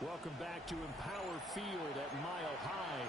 Welcome back to Empower Field at Mile High.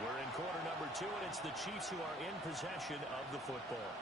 We're in quarter number 2, and it's the Chiefs who are in possession of the football.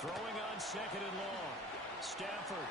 Throwing on second and long. Stafford.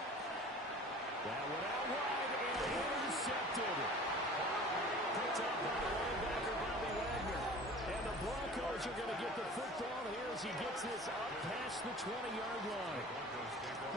That one out wide and intercepted. Picked up by the linebacker, Bobby Wagner. And the Broncos are going to get the football here as he gets this up past the 20-yard line.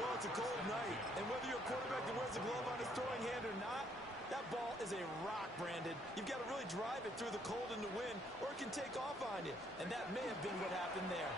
Well, it's a cold night, and whether you're a quarterback that wears a glove on his throwing hand or not, that ball is a rock, Brandon. You've got to really drive it through the cold and the wind, or it can take off on you. And that may have been what happened there.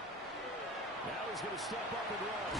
Now he's going to step up and run.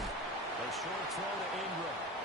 A short throw to Ingram.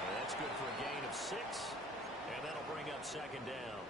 And that's good for a gain of 6. And that'll bring up second down.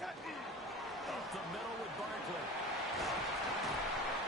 Up the middle with Barkley.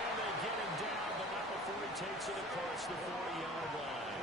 And they get him down, but not before he takes it across the 40-yard line.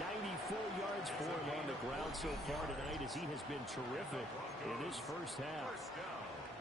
94 yards for him on the ground so far tonight as he has been terrific in this first half.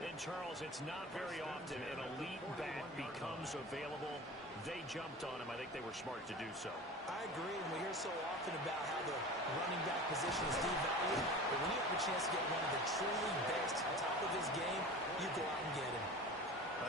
And, Charles, it's not very often an elite back becomes available. They jumped on him. I think they were smart to do so. I agree, and we hear so often about how the running back position is devalued. But when you have a chance to get one of the truly best top of his game, you go out and get him.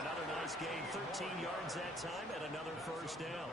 Another nice gain, 13 yards that time, and another first down.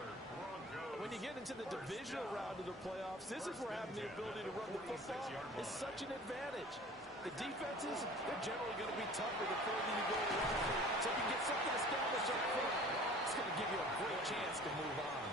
When you get into the divisional round of the playoffs, this is where having the ability to run the football is such an advantage. The defenses, they're generally going to be tougher the further you go around. So if you get something established up front, it's going to give you a great chance to move on.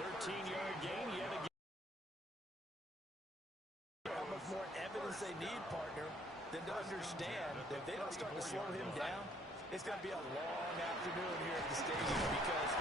13-yard gain yet again. How much more evidence they need, partner, than to understand that if they don't start to slow him down, it's going to be a long afternoon here at the stadium because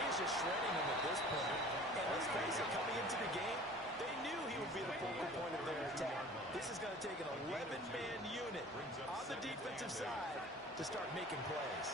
he is just shredding them at this point. And let's face it, coming into the game, they knew he would be the focal point of their attack. This is going to take an 11-man unit on the defensive side to start making plays.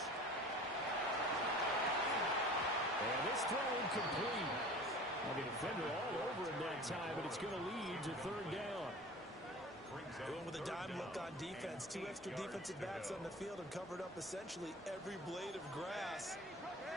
And this throw incomplete. Well, the defender all over him that time, but it's going to lead to third down. Going with a dime look on defense. 2 extra defensive backs on the field and covered up essentially every blade of grass.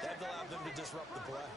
That allowed them to disrupt the play.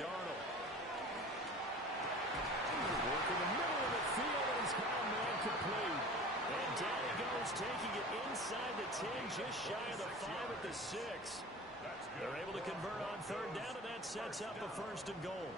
Darnold. Work in the middle of the field, and he's got a man complete. And down he goes, taking it inside the 10, just shy of the 5 at the 6. They're able to convert on third down, and that sets up a first and goal.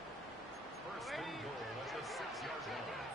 First and goal at the 6-yard line.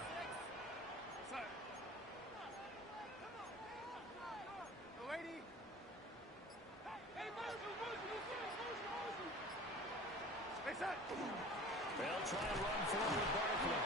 They'll try and run forward Barkley.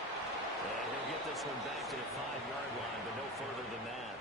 And he'll get this one back to the 5-yard line, but no further than that.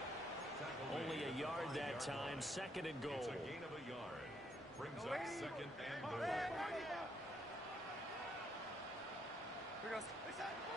Only a yard that time, second and goal. It's a gain of a yard. Brings up second and goal.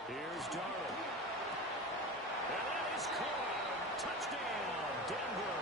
Here's Darnold. And that is caught. Touchdown, Denver.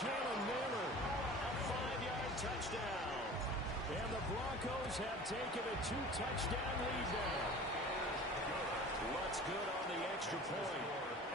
Jalen Miller. A 5-yard touchdown. And the Broncos have taken a 2-touchdown lead now. What's good on the extra point?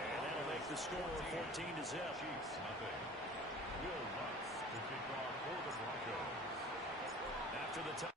And that'll make the score 14-0. Chiefs nothing. Will Lutz to kick off for the Broncos. After the touchdown.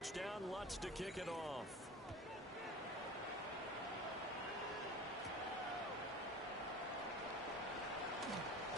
Down Lutz to kick it off.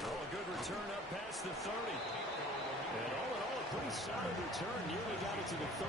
Oh, a good return up past the 30. And all in all, a pretty solid return. Nearly got it to the 35.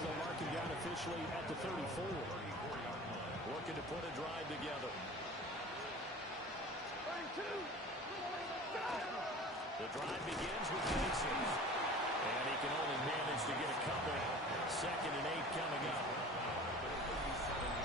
They'll mark him down officially at the 34. Looking to put a drive together. The drive begins with Mason. And he can only manage to get a couple. 2nd and 8 coming up.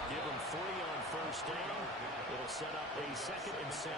Give him 3 on first down. It'll set up a 2nd and 7.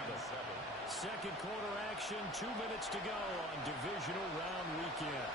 Second quarter action, 2 minutes to go on divisional round weekend.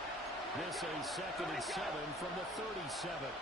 This a 2nd and 7 from the 37.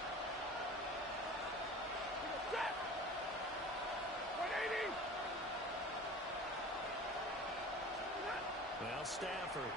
Now Stafford.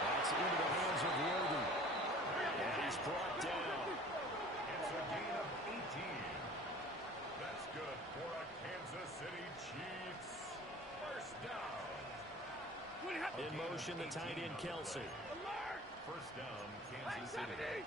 That's into the hands of Worthy. And he's brought down. It's a gain of 18. That's good for a Kansas City Chiefs. First down. In motion, the tight end, Kelsey. First down, Kansas City.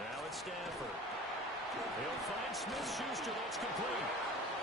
Now it's Stafford. He'll find Smith-Schuster. That's complete.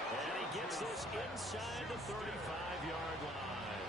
And he gets this inside the 35-yard line.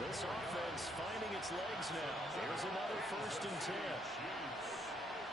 This offense finding its legs now. There's another 1st and 10.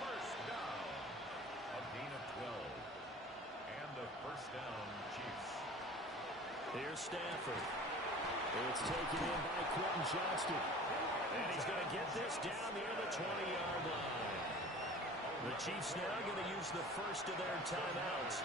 First down. A gain of 12. And a first down, Chiefs. Here's Stafford. It's taken in by Quentin Johnston. And he's going to get this down near the 20-yard line. The Chiefs now going to use the first of their timeouts,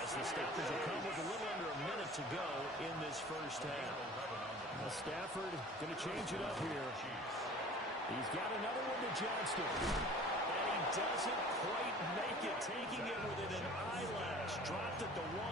as the stoppage will come with a little under a minute to go in this first half. Now Stafford going to change it up here. He's got another one to Johnston. And he doesn't quite make it, taking it within an eyelash. Dropped at the 1.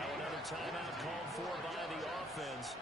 Now another timeout called for by the offense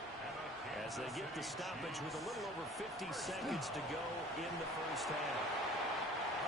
as they get the stoppage with a little over 50 seconds to go in the first half.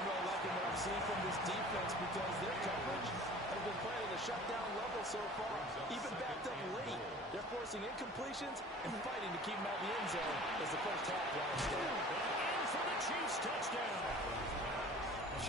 I'm really liking what I'm seeing from this defense because their coverage has been playing at a shutdown level so far, even backed up late. They're forcing incompletions and fighting to keep them out of the end zone as the first half winds down. In for the Chiefs touchdown.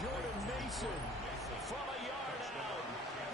Jordan Mason from a yard out.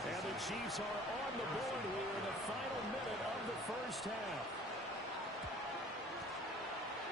And the Chiefs are on the board here in the final minute of the first half.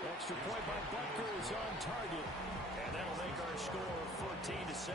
Extra point by Butker is on target. And that'll make our score 14-7.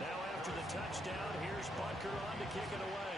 Now after the touchdown, here's Butker on to kick it away.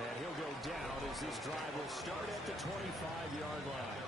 And he'll go down as this drive will start at the 25-yard line.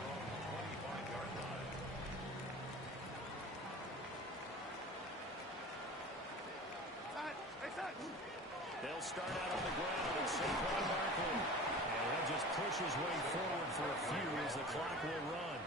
They'll start out on the ground and Saquon Barkley. And he'll just push his way forward for a few as the clock will run.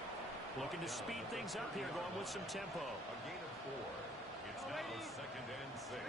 Looking to speed things up here, going with some tempo. A gain of 4. It's now 2nd and 6.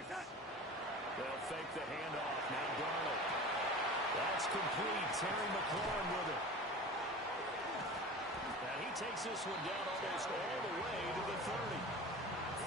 They'll fake the handoff. Now Darnold. That's complete. Terry McLaurin with it. And he takes this one down almost all the way to the 30.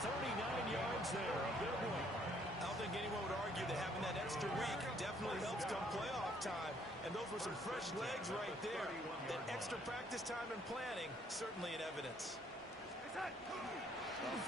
39 yards there. A big one. I don't think anyone would argue that having that extra week definitely helps come playoff time. And those were some fresh legs right there. That extra practice time and planning, certainly in evidence. A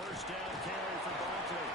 first down carry for Barkley.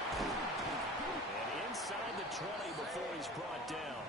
And inside the 20 before he's brought down.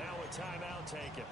Now a timeout taken.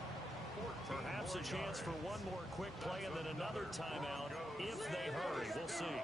Perhaps a chance for one more quick play and then another timeout if they hurry. We'll see.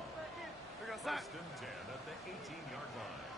First and 10 at the 18-yard line.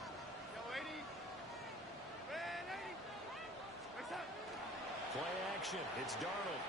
Play action. It's Darnold.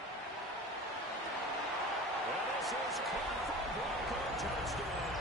And this is caught for a Bronco touchdown.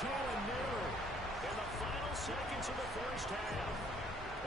Jalen Miller in the final seconds of the first half.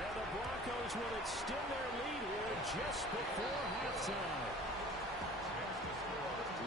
And the Broncos will extend their lead here just before halftime.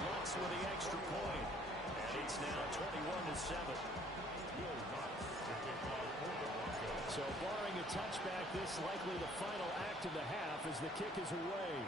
Lutz with the extra point. And it's now 21-7. So barring a touchback, this likely the final act of the half as the kick is away.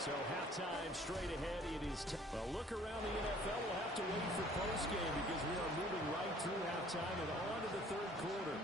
So halftime straight ahead. It is well, look around the NFL. We'll have to wait for postgame because we are moving right through halftime and on to the third quarter.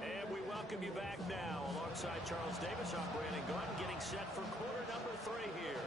And we welcome you back now alongside Charles Davis. I'm Brandon Glenn getting set for quarter number 3 here.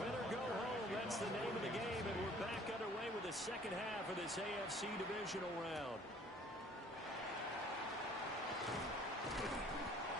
Win or go home, that's the name of the game, and we're back underway with the second half of this AFC divisional round.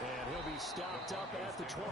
And he'll be stopped up at the 25.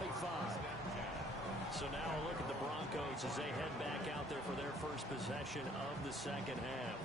So now a look at the Broncos as they head back out there for their first possession of the second half.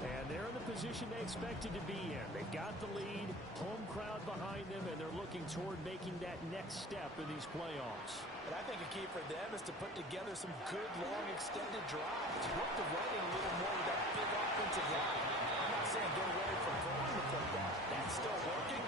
And they're in the position they expected to be in. They've got the lead, home crowd behind them, and they're looking toward making that next step in these playoffs. And I think a key for them is to put together some good, long, extended drives. Work the running a little more with that big offensive line. I'm not saying get away from throwing the football. That's still working,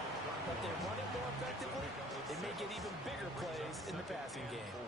but they run it more effectively. They may get even bigger plays in the passing game.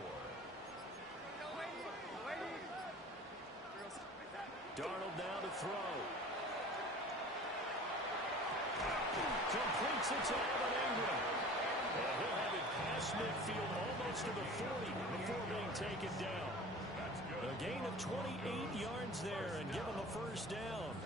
Darnold now to throw. Completes it to Evan Ingram. And he'll have it past midfield almost to the 40 before being taken down. A gain of 28 yards there and give him a first down.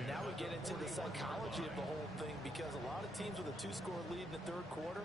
And now we get into the psychology of the whole thing because a lot of teams with a 2-score lead in the third quarter,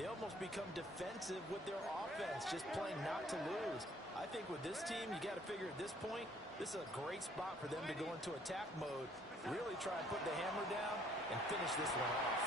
they almost become defensive with their offense, just playing not to lose. I think with this team, you got to figure at this point, this is a great spot for them to go into attack mode, really try and put the hammer down and finish this one off.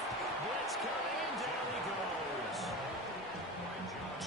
Blitz coming, and down he goes.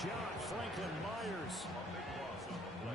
John Franklin Myers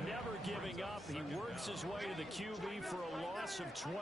never giving up. He works his way to the QB for a loss of 12.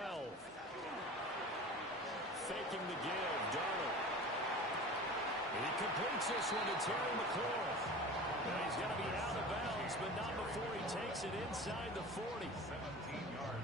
Faking the give, Darnold. And he completes this one to Terry McLaurin. And he's going to be out of bounds, but not before he takes it inside the 40.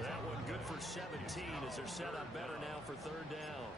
That one good for 17 as they're set up better now for third down.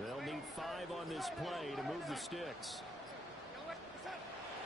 They'll need 5 on this play to move the sticks.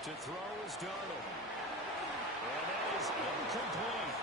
To throw is Darnold. And that is incomplete.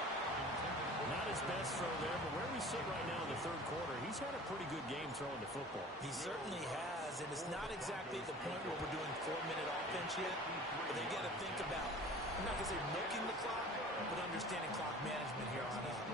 Not his best throw there, but where we sit right now in the third quarter, he's had a pretty good game throwing the football. He certainly has, and it's not exactly the point where we're doing 4-minute offense yet, but they got to think about, I'm not going to say milking the clock, but understanding clock management here on out.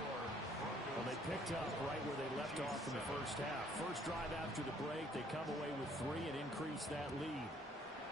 Well, they picked up right where they left off in the first half. First drive after the break, they come away with 3 and increase that lead.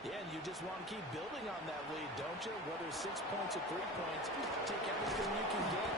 Yeah, and you just want to keep building on that lead, don't you? Whether it's 6 points or 3 points, take everything you can get,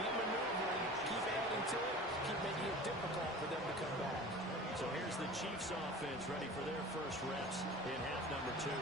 keep maneuvering, keep adding to it, keep making it difficult for them to come back. So here's the Chiefs offense ready for their first reps in half number 2.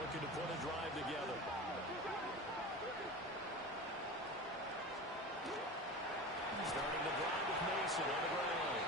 Looking to put a drive together. Starting the drive with Mason on the ground.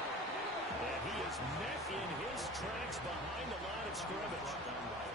And he is met in his tracks behind the line of scrimmage.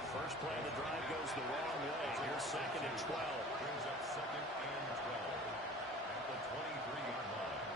First play of the drive goes the wrong way. Here's 2nd and 12. Brings up 2nd and 12 at the 23-yard line.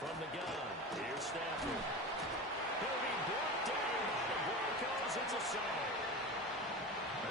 From the gun, here's Stafford. He'll be brought down by the Broncos. It's a sack.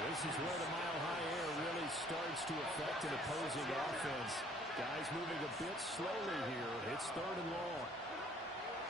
This is where the mile-high air really starts to affect an opposing offense. Guys moving a bit slowly here. It's 3rd and long.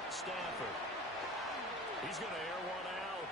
Stafford. He's going to air one out.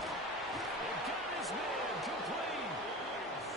And got his man complete.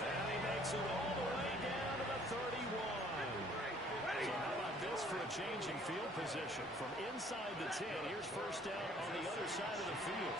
And he makes it all the way down to the 31. So how about this for a change in field position? From inside the 10, here's first down on the other side of the field.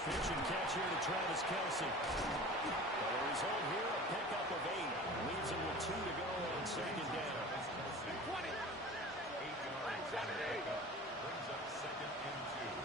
Pitch and catch here to Travis Kelce. The result here, a pickup of 8. Leaves him with 2 to go on 2nd down. 8 yards on the pickup. Brings up 2nd and 2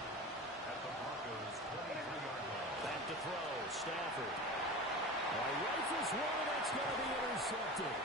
at the Broncos' 23-yard line. Back to throw, Stafford. Rifles one, that's going to be intercepted.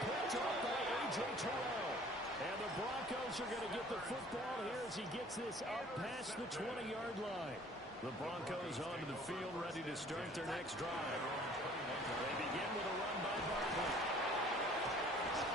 Picked up by A.J. Terrell. And the Broncos are going to get the football here as he gets this up past the 20-yard line. The Broncos onto the field, ready to start their next drive. They begin with a run by Barkley.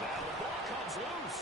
Now the ball comes loose,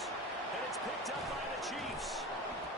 and it's picked up by the Chiefs.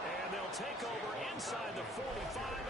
And they'll take over inside the 45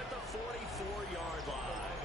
at the 44-yard line.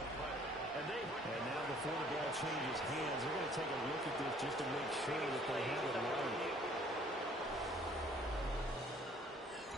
And now before the ball changes hands, they're going to take a look at this just to make sure that they have it right.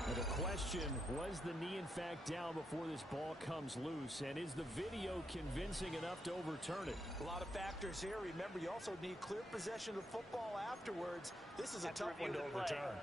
And the question, was the knee in fact down before this ball comes loose? And is the video convincing enough to overturn it? A lot of factors here. Remember, you also need clear possession of the football afterwards. This is a tough one to overturn.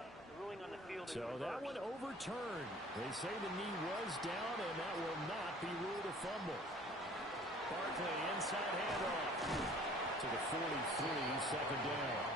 So that one overturned. They say the knee was down, and that will not be ruled a fumble. Barkley inside handoff to the 43, second down.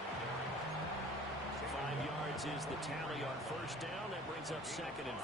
5 yards is the tally on first down. That brings up second and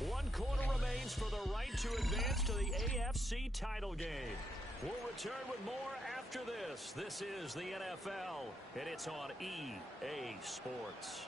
5. 1 quarter remains for the right to advance to the AFC title game. We'll return with more after this. This is the NFL, and it's on EA Sports.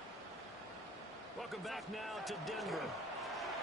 Welcome back now to Denver.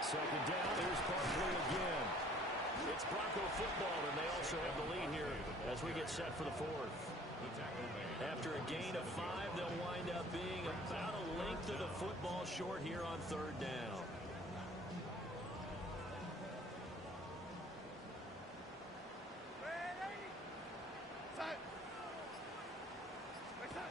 Second down, here's Barkley again. It's Bronco football, and they also have the lead here as we get set for the fourth. After a gain of 5, they'll wind up being about a length of the football short here on third down.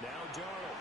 Now Darnold.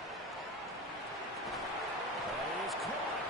That is caught.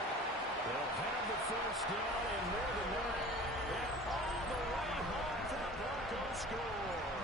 They'll have the first down and more than that. And all the way home for the Broncos score.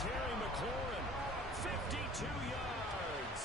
Terry McLaurin, 52 yards.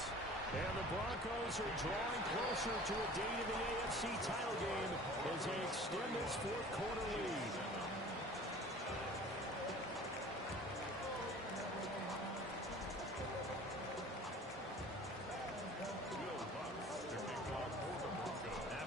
And the Broncos are drawing closer to a date in the AFC title game as they extend this fourth quarter lead.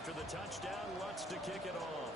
After the touchdown, Lutz to kick it off.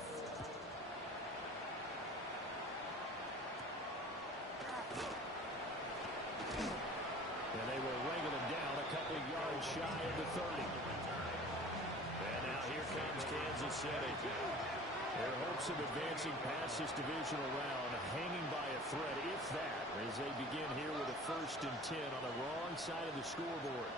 And they will wrangle him down a couple of yards shy of the 30. And now here comes Kansas City. Their hopes of advancing past this divisional round hanging by a thread, if that, as they begin here with a 1st and 10 on the wrong side of the scoreboard.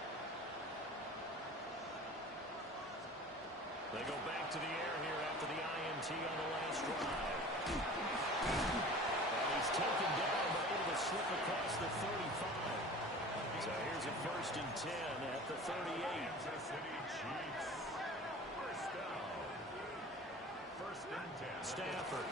They go back to the air here after the INT on the last drive. And he's taken down, but able to slip across the 35. So here's a 1st and 10 at the 38. Kansas City Chiefs. First down. 1st and 10. Stafford.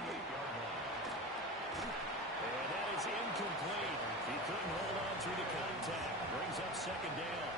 And that is incomplete. He couldn't hold on through the contact. Brings up second down.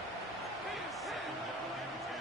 Second down and 10.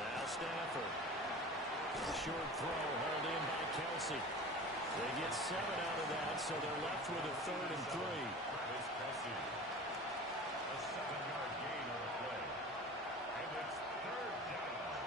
Now Stafford. Short throw hauled in by Kelsey. They get 7 out of that, so they're left with a 3rd and 3. Travis Kelsey. A 7-yard gain on the play. And it's 3rd down.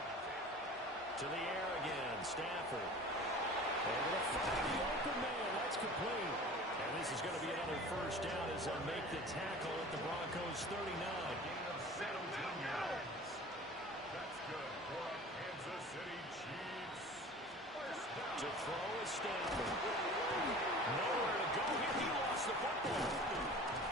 To the air again, Stafford. Able to find the open man. That's complete. And this is going to be another first down as they'll make the tackle at the Broncos' 39. Gain of 17 yards. That's good for a Kansas City Chiefs. First down. To throw is Stafford. Nowhere to go here. He lost the football.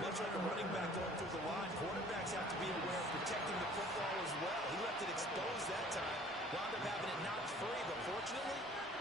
Much like a running back going through the line, quarterbacks have to be aware of protecting the football as well. He left it exposed that time. Wound up having it knocked free, but fortunately,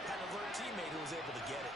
had an alert teammate who was able to get it.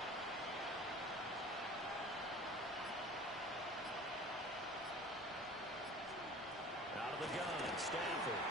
Out of the gun, Stafford.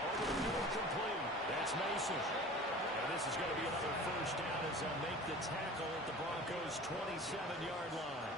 Over the middle, complete. That's Mason. And this is going to be another first down as they'll make the tackle at the Broncos' 27-yard line.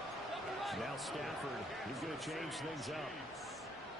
Now Stafford, he's going to change things up.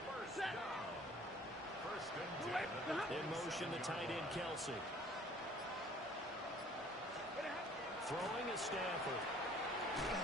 First down. 1st and 10. In motion, the tight end, Kelsey. Throwing is Stafford.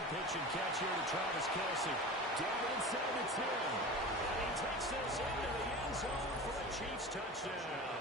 Pitch and catch here to Travis Kelsey. Down inside the 10. And he takes this into the end zone for a Chiefs touchdown.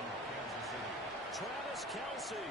Travis Kelsey,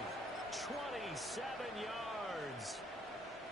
27 yards.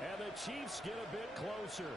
And the Chiefs get a bit closer.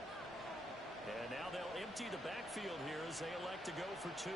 And now they'll empty the backfield here as they elect to go for 2.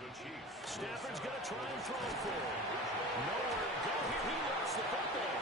The Chiefs. Stafford's going to try and throw for it. Nowhere to go here. He lost the football.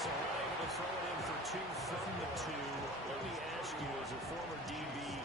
So not able to throw it in for 2 from the 2. Let me ask you, as a former DB,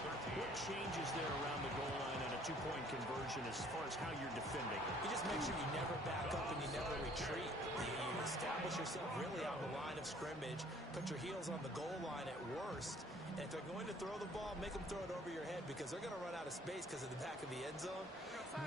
2-point conversion as far as how you're defending. You just make sure you never back up and you never retreat. You establish yourself really on the line of scrimmage, put your heels on the goal line at worst, and if they're going to throw the ball, make them throw it over your head because they're going to run out of space because of the back of the end zone.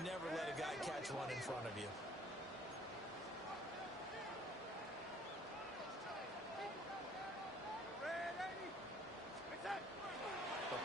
Never let a guy catch one in front of you.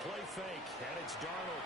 Play fake, and it's Darnold.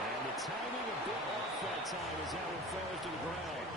And the timing a bit off that time as that one falls to the ground.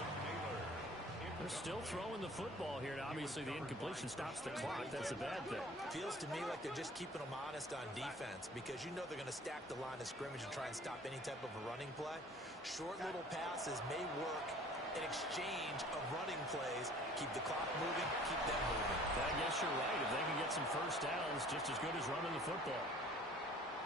They're still throwing the football here, and obviously the incompletion stops the clock. That's a bad thing. Feels to me like they're just keeping them honest on defense because you know they're going to stack the line of scrimmage and try and stop any type of a running play. Short little passes may work in exchange of running plays. Keep the clock moving, keep them moving. I guess you're right. If they can get some first downs, just as good as running the football.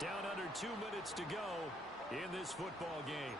Down under 2 minutes to go in this football game.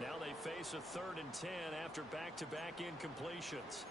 Now they face a 3rd and 10 after back-to-back incompletions.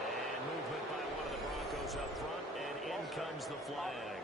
And movement by one of the Broncos up front, and in comes the flag.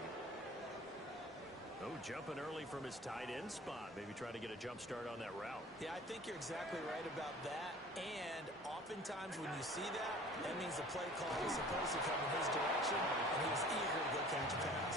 Oh, jumping early from his tight end spot. Maybe try to get a jump start on that route. Yeah, I think you're exactly right about that. And oftentimes when you see that, that means the play call was supposed to come in his direction, and he was eager to go catch a pass.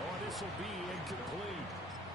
Oh, this will be incomplete.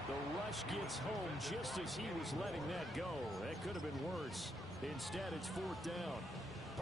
The rush gets home just as he was letting that go. That could have been worse. Instead, it's 4th down.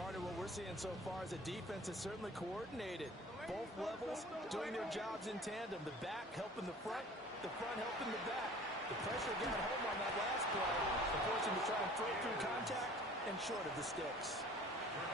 Part of what we're seeing so far is the defense is certainly coordinated. Both levels doing their jobs in tandem. The back helping the front helping the back. The pressure got home on that last play, forcing him to try and throw through contact and short of the sticks.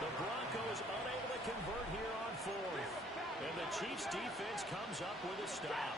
The Broncos unable to convert here on 4th. And the Chiefs defense comes up with a stop.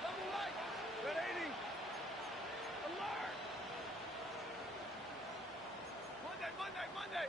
Double right. Red 80. Alert. Monday.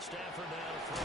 Stafford now to throw.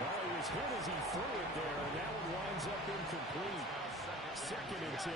Well, he was hit as he threw it there, and that one winds up incomplete. 2nd and 10.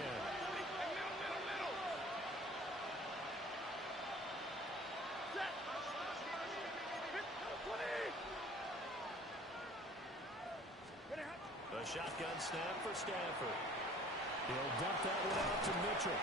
A shotgun snap for Stafford. He'll dump that one out to Mitchell.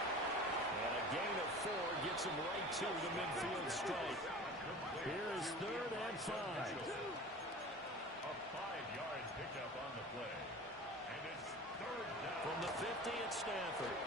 And a gain of 4 gets him right to the midfield stripe. Here is 3rd and 5. A 5-yard pickup on the play. And it's 3rd down. From the 50, it's Stafford.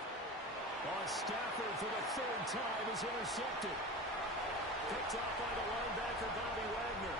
Stafford for the 3rd time is intercepted. Picked off by the linebacker, Bobby Wagner.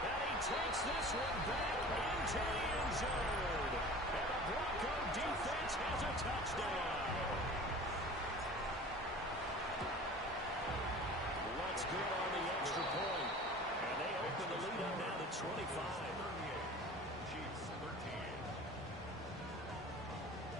And he takes this one back into the end zone. And the Bronco defense has a touchdown. Let's go on the extra point. And they open the lead up now to 25. Chiefs 13.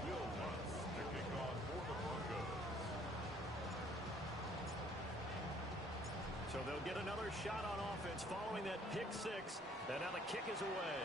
Will Lutz to kick off for the Broncos. So they'll get another shot on offense following that pick 6. And now the kick is away.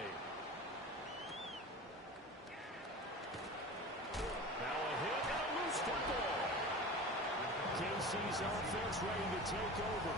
Now a hit and a loose football. KC's offense ready to take over.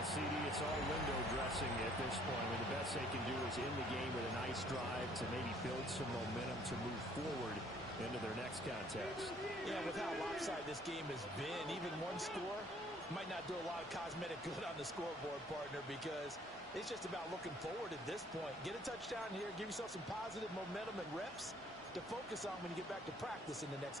CD, it's all window dressing at this point. I mean, the best they can do is end the game with a nice drive to maybe build some momentum to move forward into their next contest. Yeah, with how lopsided this game has been, even one score might not do a lot of cosmetic good on the scoreboard, partner, because it's just about looking forward at this point. Get a touchdown here, give yourself some positive momentum and reps to focus on when you get back to practice in the next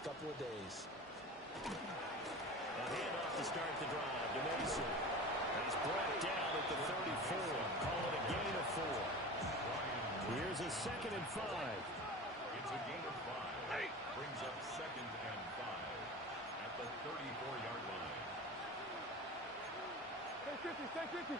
couple of days. A handoff to start the drive to Mason. And he's brought down at the 34. Call it a gain of 4. Here's a 2nd and 5. It's a gain of 5. Brings up 2nd and 5 at the 34-yard line. Stay 50.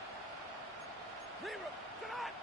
Zero. Tonight.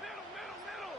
Middle.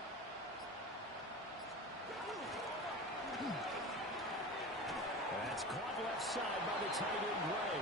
That's caught left side by the tight end, Gray.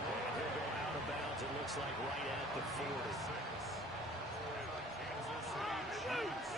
And he'll go out of bounds, it looks like, right at the 40. Kansas City Chiefs.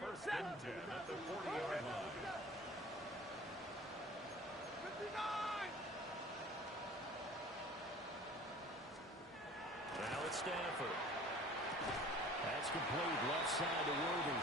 First down. and 10 at the 40-yard line. 59! Now it's Stafford. That's complete, left side to Worthy.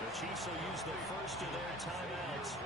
The Chiefs will use the first of their timeouts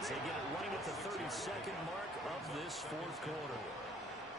as they get it right at the 32nd mark of this fourth quarter.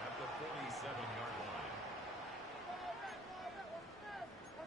At the 47-yard line.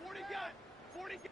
40 got! 40 got!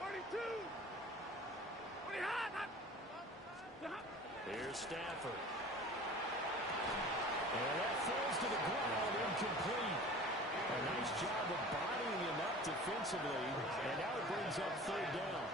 32! 40 hot! Here's Stafford. And that falls to the ground, incomplete. A nice job of bodying him up defensively, and now it brings up third down.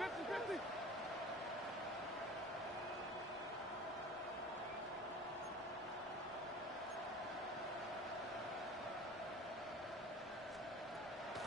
50!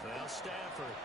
Now Stafford.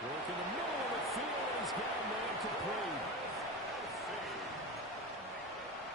Work in the middle of the field, and he's got a man complete.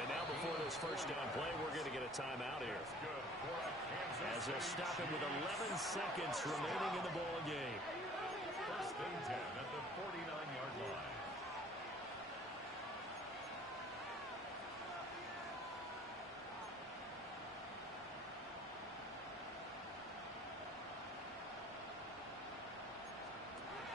And now before this first down play, we're going to get a timeout here. As they'll stop him with 11 seconds remaining in the ball game. First and 10 at the 49-yard line.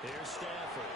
Here's Stafford.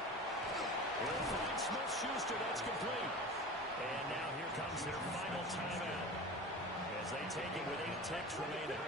Will find Smith-Schuster. That's complete. And now here comes their final timeout as they take it with 8 ticks remaining.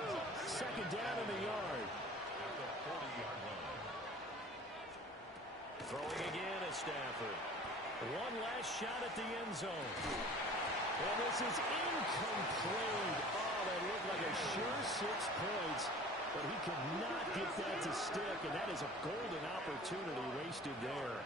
Second down in the yard. At the 40-yard line. Throwing again at Stafford. One last shot at the end zone. And this is incomplete. Oh, that looked like a sure 6 points. But he could not get that to stick, and that is a golden opportunity wasted there.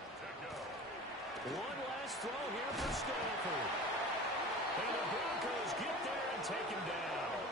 One last throw here for Stafford. And the Broncos get there and take him down.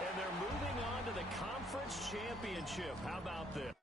And they're moving on to the conference championship. How about this?